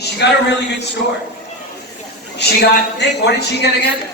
She got a really good score. She got, Nick, what did she get again?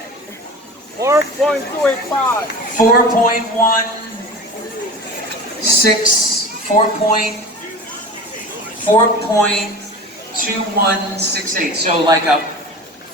4.285. 4.2168. So like a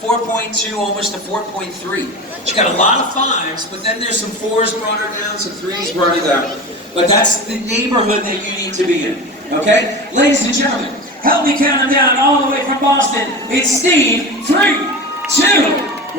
4.2, almost a 4.3. She got a lot of 5s, but then there's some 4s brought her down, some 3s brought her down. But that's the neighborhood that you need to be in, okay? Ladies and gentlemen, help me count them down all the way from Boston. It's Steve. 3, 2,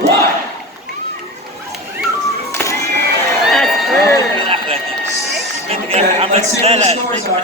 1. That's good. Okay, let's see what the scores are.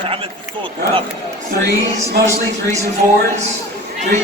3s, mostly 3s and 4s.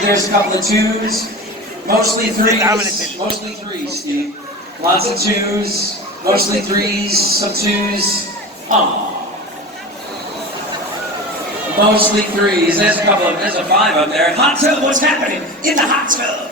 There's a couple of 2s. Mostly 3s, mostly 3s, Steve. Lots of 2s, mostly 3s, some 2s. Oh. Mostly 3s. There's a couple of, there's a 5 up there. Hot tub, what's happening in the hot tub?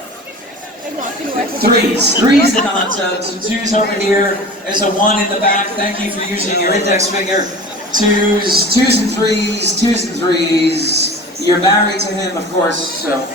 3s in the hot tub, some 2s over here. There's a 1 in the back. Thank you for using your index finger. 2s and 3s, 2s and 3s. You're married to him, of course, so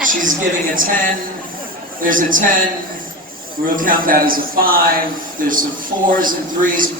she's giving a 10. There's a 10. We'll count that as a 5. There's some 4s and 3s.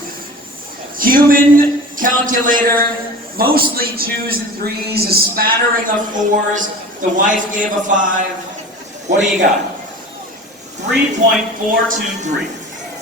Human calculator, mostly 2s and 3s, a smattering of 4s. The wife gave a 5. What do you got? 3.423.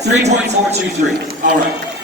3.423. All right.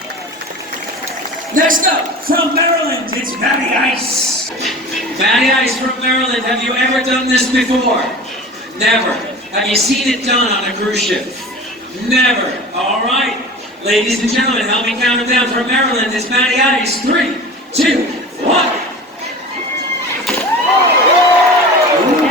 Next up, from Maryland, it's Matty Ice. Matty Ice from Maryland. Have you ever done this before? Never. Have you seen it done on a cruise ship? Never. All right. Ladies and gentlemen, help me count them down. From Maryland, it's Matty Ice. 3, 2, 1.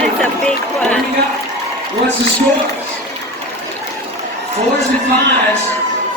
That's a big one. What do you got? What's the scores? 4s and 5s.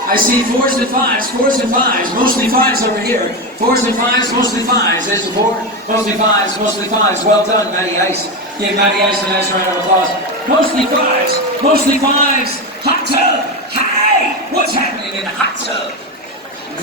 I see 4s and 5s, 4s and 5s, mostly 5s over here. 4s and 5s, mostly 5s. There's a 4, mostly 5s, mostly 5s. Well done, Matty Ice. Give Matty Ice a nice round of applause. Mostly 5s, mostly 5s. Hot tub. Hi! What's happening in the hot tub?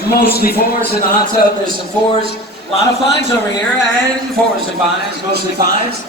Mostly 4s in the hot tub. There's some 4s. A lot of 5s over here, and 4s and 5s, mostly 5s.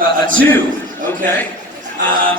A 2, okay.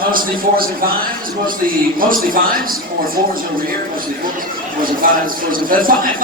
Mostly 4s and 5s, mostly 5s, or 4s over here, mostly 4s and 5s, 4s and 5s, 5.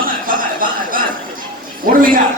What do we got?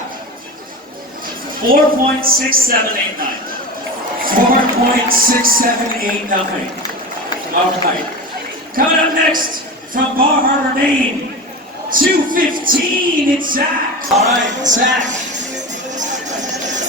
4.6789. 4.6789. All right. Coming up next, from Bar Harbor, Maine, 215, it's Zach. All right, Zach,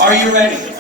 are you ready?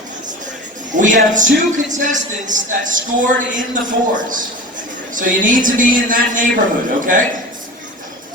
We have 2 contestants that scored in the 4s. So you need to be in that neighborhood, okay?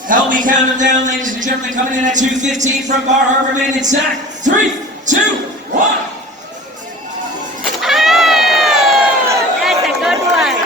Help me count them down, ladies and gentlemen. Coming in at 215 from Bar Harbor, Maine, it's Zach. 3, 2, 1. That's a good one.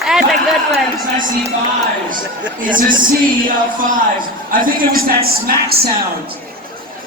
That's a good one. I see 5s. It's a sea of 5s. I think it was that smack sound.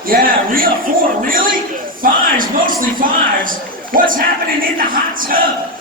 Yeah, real 4, really? 5s, mostly 5s. What's happening in the hot tub?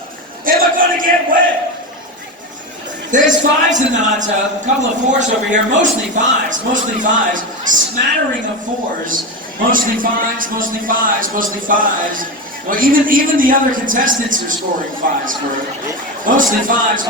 Am I gonna get wet? There's 5s in the hot tub, a couple of 4s over here, mostly 5s, smattering of 4s, mostly 5s, mostly 5s, mostly 5s. Well, even the other contestants are scoring 5s for it. Mostly 5s,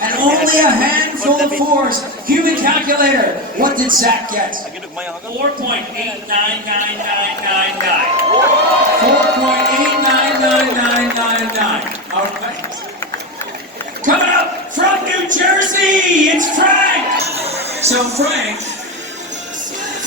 and only a handful of 4s. Human calculator, what did Zach get? 4.899999. 4.899999. All right. Coming up from New Jersey, it's Frank. So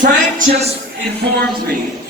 Frank just informed me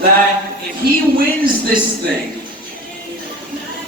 that if he wins this thing,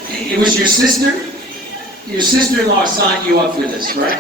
it was your sister? Your sister-in-law signed you up for this, right?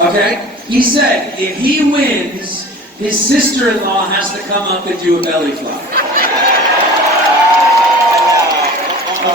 Okay. He said if he wins, his sister-in-law has to come up and do a belly flop.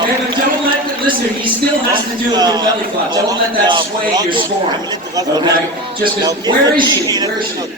Okay, but don't let that, listen, he still has to do a good belly flop. Don't let that sway your scoring. Okay? Just, where is she? Where is she?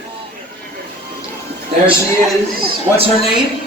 There she is. What's her name?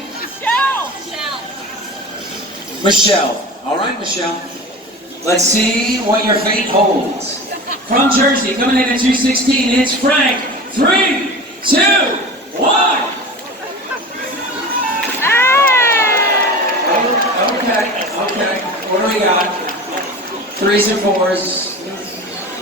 Michelle. All right, Michelle. Let's see what your fate holds. From Jersey, coming in at 216, it's Frank. 3, 2, 1. What do we got? Threes and fours.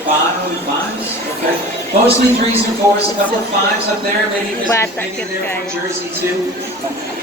Fives? Okay. Mostly threes and fours. A couple of fives up there. Maybe there from Jersey too.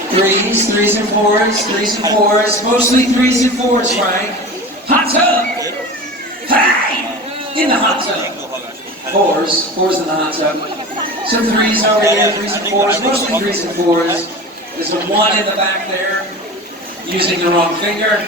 Threes and fours. Mostly threes and fours, Frank. Hot tub! Hey! In the hot tub. Fours in the hot tub. Some threes over here, threes and fours. Mostly threes and fours. There's a one in the back there. Using the wrong finger.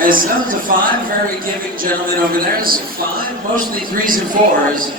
As that was a five, very giving gentleman over there. There's a five, mostly threes and fours.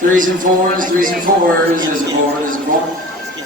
There's a four.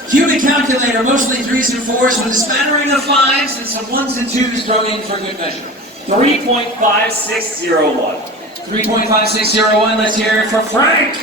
Human calculator, mostly threes and fours with a smattering of fives and some ones and twos thrown in for good measure. 3.5601. 3.5601, let's hear it for Frank.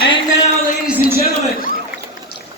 And now, ladies and gentlemen,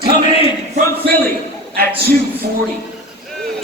coming in from Philly at 240,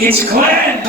it's Glenn.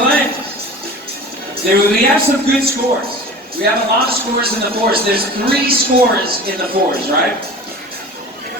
We have some good scores. We have a lot of scores in the fours. There's 3 scores in the fours, right?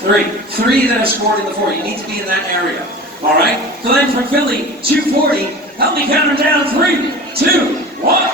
3 that are scored in the four. You need to be in that area. All right? Glenn from Philly, 240. Help me count them down. 3, 2, 1.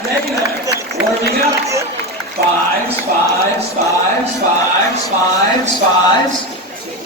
Okay, then. What do we got? Fives.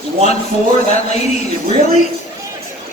1, 4. That lady, really?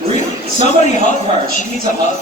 Really? Somebody hug her. She needs a hug.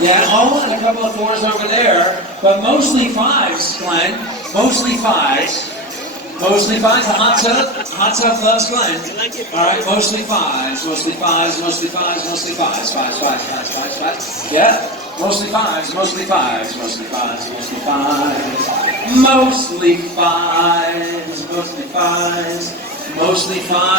Yeah, and a couple of fours over there, but mostly fives, Glenn. Mostly fives. A hot tub loves Glenn. All right, mostly fives. Fives. Yeah, mostly fives.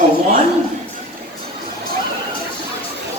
A 1?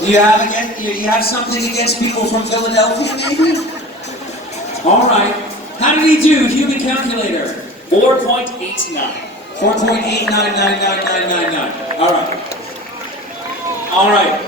You have something against people from Philadelphia, maybe? All right. How did he do, human calculator? 4.89. 4.899999. All right.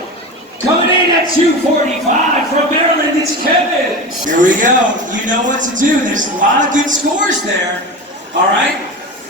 Coming in at 245 from Maryland, it's Kevin. Here we go. You know what to do. There's a lot of good scores there. All right.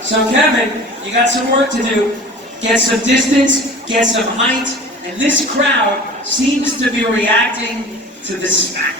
So Kevin, you got some work to do. Get some distance, get some height. And this crowd seems to be reacting to the smack.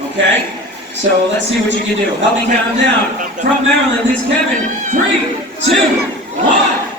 Okay? So let's see what you can do. Help me count them down. From Maryland, it's Kevin. 3, 2, 1.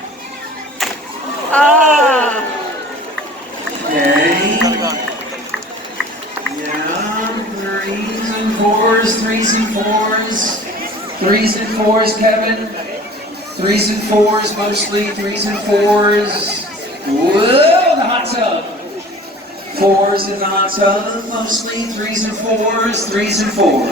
Okay. Yeah, threes and fours, Kevin. 3s and 4s, mostly 3s and 4s. Whoa, the hot tub. 4s in the hot tub, mostly 3s and 4s.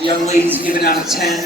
Young ladies giving out a 10.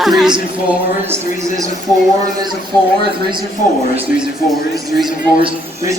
3s and 4s. There's a 4. 3s and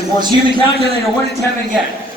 4s. Human calculator, what did Kevin get?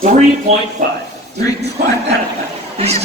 3.5. 3.5. He's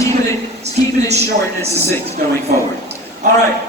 keeping it short and succinct going forward. All right.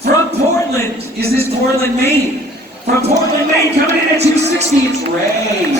From Portland, is this Portland, Maine? From Portland, Maine, coming in at 260, it's Ray.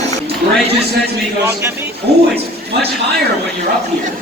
Ray just said to me, he goes, oh, it's much higher when you're up here.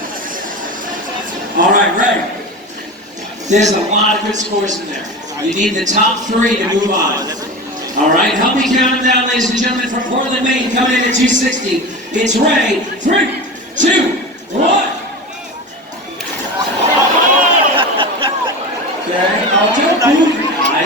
All right, Ray. There's a lot of good scores in there. You need the top 3 to move on. All right, help me count them down, ladies and gentlemen, from Portland, Maine, coming in at 260. It's Ray. 3, 2, 1. Okay, don't boo the guy.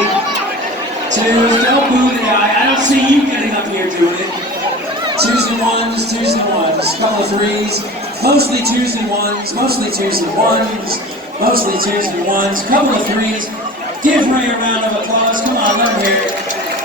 2, don't boo the guy. I don't see you getting up here doing it. 2s and 1s. A couple of 3s. Mostly 2s and 1s. A couple of 3s. Give Ray a round of applause. Come on, let him hear it.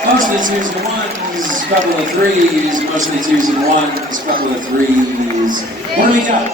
Mostly 2s and 1s. A couple of 3s. Mostly 2s and 1s. A couple of 3s. What do we got?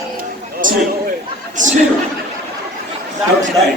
2. Okay.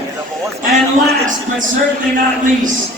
And last, but certainly not least,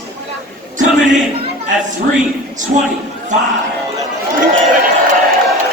coming in at 325.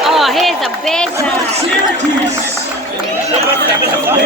Oh, here's a big From guy. Syracuse,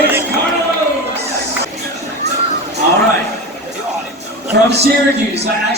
it's Carlos. All right. From Syracuse, I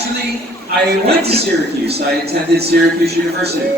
went to Syracuse. I attended Syracuse University.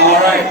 All right.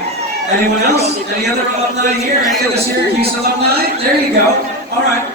Anyone else? Any other alumni here? Any other Syracuse alumni? There you go. All right.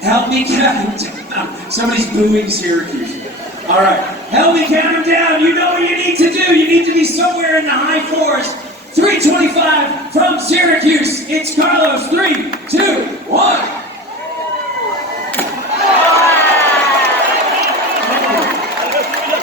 Help me count down Somebody's booing Syracuse. All right, help me count them down. You know what you need to do. You need to be somewhere in the high fours. 325 from Syracuse. It's Carlos. 3, 2, 1.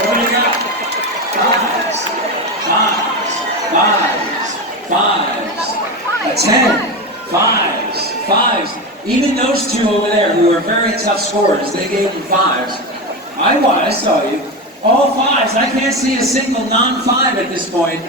What do you got? Fives, fives, a 10, fives. Even those two over there who are very tough scorers, they gave them fives. I saw you. All fives. I can't see a single non-5 at this point.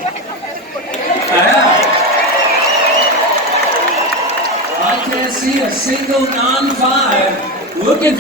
I can't see a single non-5. Looking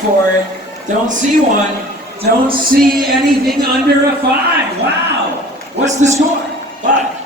for it. Don't see one. Don't see anything under a 5. Wow. What's the score? 5.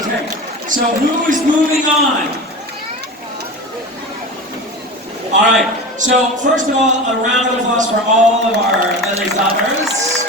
Okay. So who is moving on? All right. So first of all, a round of applause for all of our Lily Toppers.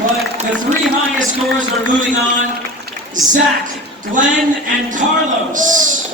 But the 3 highest scores are moving on. Zach, Glenn, and Carlos.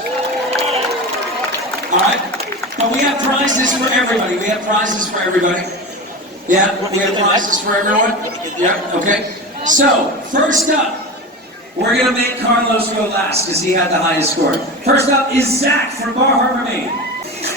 All right. But we have prizes for everybody. Yeah, we have prizes for everyone. Yeah, okay. So, first up, we're going to make Carlos go last because he had the highest score. First up is Zach from Bar Harbor, Maine.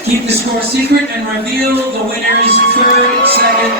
Keep the score secret and reveal the winners 3rd, 2nd,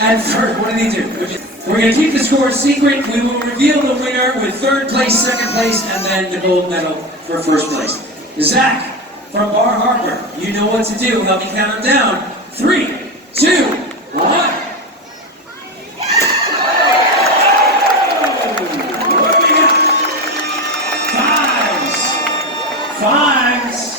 and 3rd. What did he do? We're going to keep the score secret. We will reveal the winner with 3rd place, 2nd place, and then the gold medal for 1st place. Zach from Bar Harbor, you know what to do. Help me count them down. 3, 2, 1.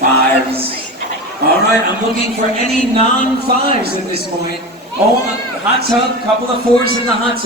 Fives. All right, I'm looking for any non-5s at this point. Oh, hot tub, couple of 4s in the hot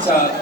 tub.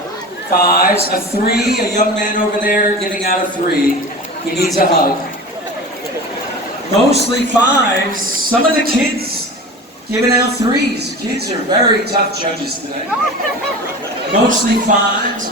Fives, a 3, a young man over there giving out a 3. He needs a hug. Mostly 5s. Some of the kids giving out 3s. Kids are very tough judges today. Mostly 5s.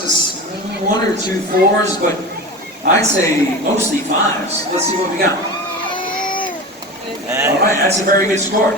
Just 1 or 2 4s, but I'd say mostly 5s. Let's see what we got. All right, that's a very good score.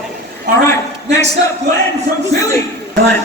All right, next up, Glenn from Philly. Glenn.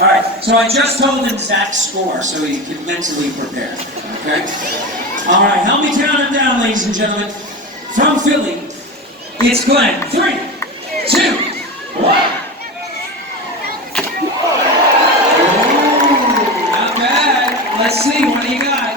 All right, so I just told him Zach's score so he can mentally prepare, okay? All right, help me count him down, ladies and gentlemen. From Philly, it's Glenn. 3, 2, 1. Not bad. Let's see, what do you got?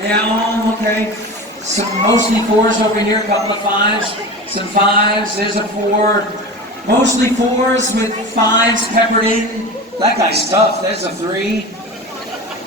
Yeah, okay. Some mostly 4s over here, a couple of 5s. Some 5s, there's a 4. Mostly 4s with 5s peppered in. That guy's tough, there's a 3.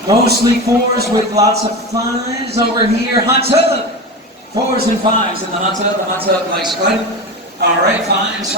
Mostly 4s with lots of 5s over here. Hot tub! 4s and 5s in the hot tub likes Glenn. All right, 5s.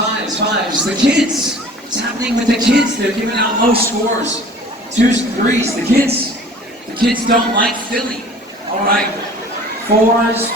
The kids, what's happening with the kids? They're giving out low scores. 2s and 3s, the kids don't like Philly. All right, 4s,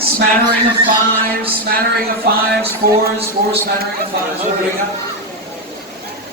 smattering of 5s, 4s, smattering of 5s. What do we got?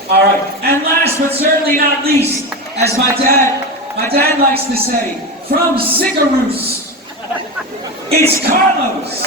All right, and last but certainly not least, as my dad likes to say, from Sickaroos, it's Carlos.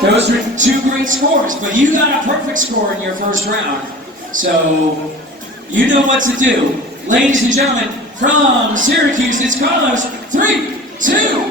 Those are 2 great scores, but you got a perfect score in your first round. So, you know what to do. Ladies and gentlemen, from Syracuse, it's Carlos. 3, 2, 1.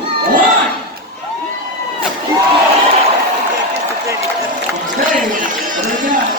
Okay, what do we got?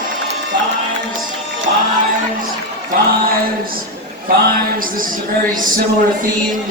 5s. This is a very similar theme.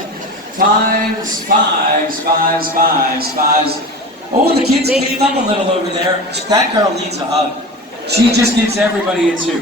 5s. Oh, the kids came up a little over there. That girl needs a hug. She just gives everybody a 2.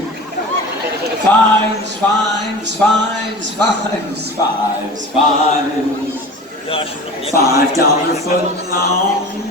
5s. $5 foot long.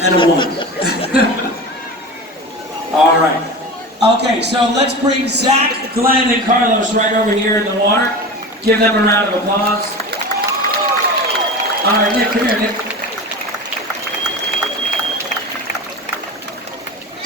And a 1. All right. Okay, so let's bring Zach, Glenn, and Carlos right over here in the water. Give them a round of applause. All right, Nick, come here, Nick.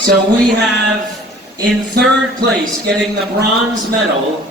So we have in third place, getting the bronze medal.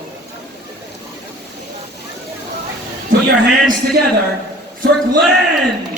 Put your hands together for Glenn.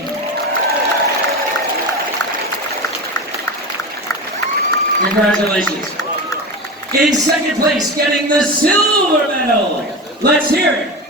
Congratulations. In second place, getting the silver medal. Let's hear it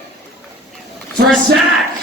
for Zach.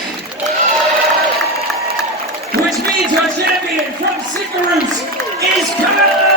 Which means our champion from Sickaroos is Carlos.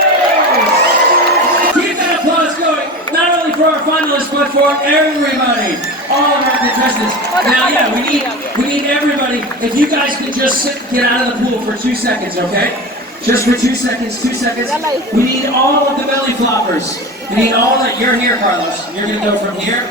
Keep that applause going, not only for our finalists, but for everybody. All of our contestants. Now, yeah, we need everybody. If you guys can just get out of the pool for 2 seconds, okay? Just for 2 seconds, 2 seconds. We need all of the belly floppers. We need all that. You're here, Carlos. You're gonna go from here.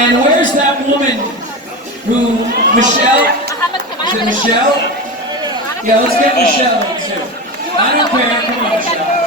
And where's that woman who, Michelle? Is it Michelle? Yeah, let's get Michelle in too. I don't care. Come on, Michelle.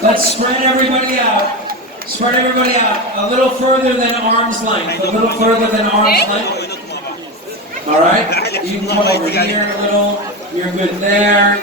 Let's spread everybody out. Spread everybody out. A little further than arm's length. A little further than arm's length. All right? You can come over here a little. You're good there.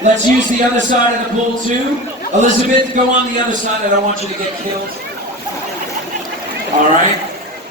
Let's use the other side of the pool too. Elizabeth, go on the other side. I don't want you to get killed. All right?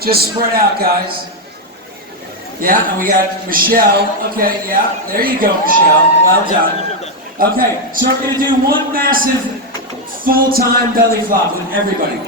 Just spread out, guys. Yeah, and we got Michelle. Okay, yeah. There you go, Michelle. Well done. Okay, so we're going to do one massive full-time belly flop with everybody.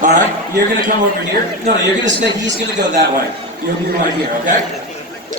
All right, you're going to come over here. No, you're going to stay. He's going to go that way. You'll be right here, okay?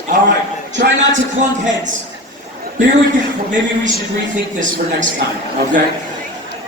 All right, try not to clunk heads. Here we go. Maybe we should rethink this for next time, okay?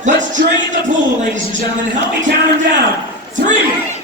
Let's drain the pool, ladies and gentlemen. Help me count them down. 3,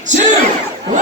2, 1.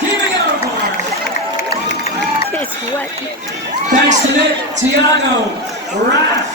Keep it going, Mark. It's wet. Thanks to Nick, Tiago, Raph,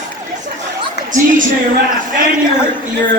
DJ Raph, and your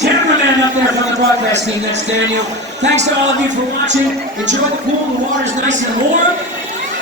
cameraman up there from the broadcast team. That's Daniel. Thanks to all of you for watching. Enjoy the pool. The water's nice and warm.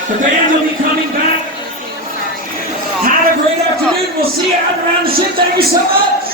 The band will be coming back. Have a great afternoon. We'll see you out around the ship. Thank you so much.